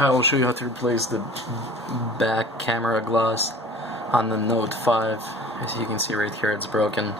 I will show you how to replace the back camera glass on the Note 5. As you can see right here, it's broken,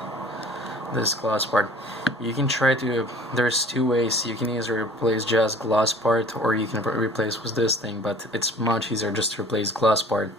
this glass part. You can try to, there's two ways. You can either replace just glass part, or you can replace with this thing, but it's much easier just to replace glass part.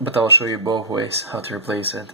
But I'll show you both ways how to replace it.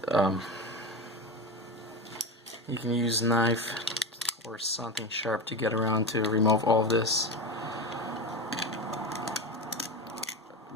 You can use a knife or something sharp to get around to remove all this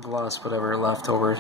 glass, whatever left over.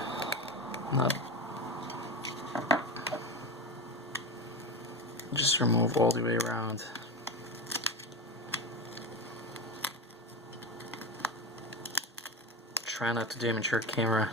Just remove all the way around. Try not to damage your camera.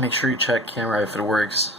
Make sure you check camera if it works.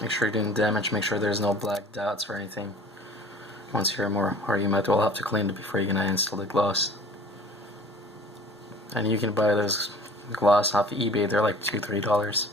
Make sure it didn't damage, make sure there's no black dots or anything. Once you're more, or you might well have to clean it before you're gonna install the glass. And you can buy those glass off eBay, they're like $2-3.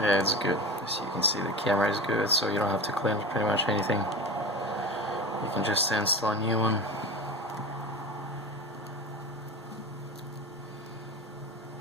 Yeah, it's good. As you can see, the camera is good, so you don't have to clean pretty much anything. You can just install a new one.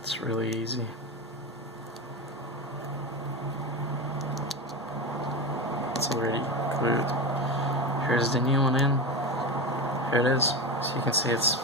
It's really easy. It's already glued. Here's the new one in. Here it is. So you can see it's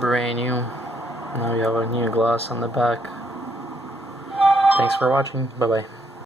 brand new. Now you have a new glass on the back. Thanks for watching. Bye bye.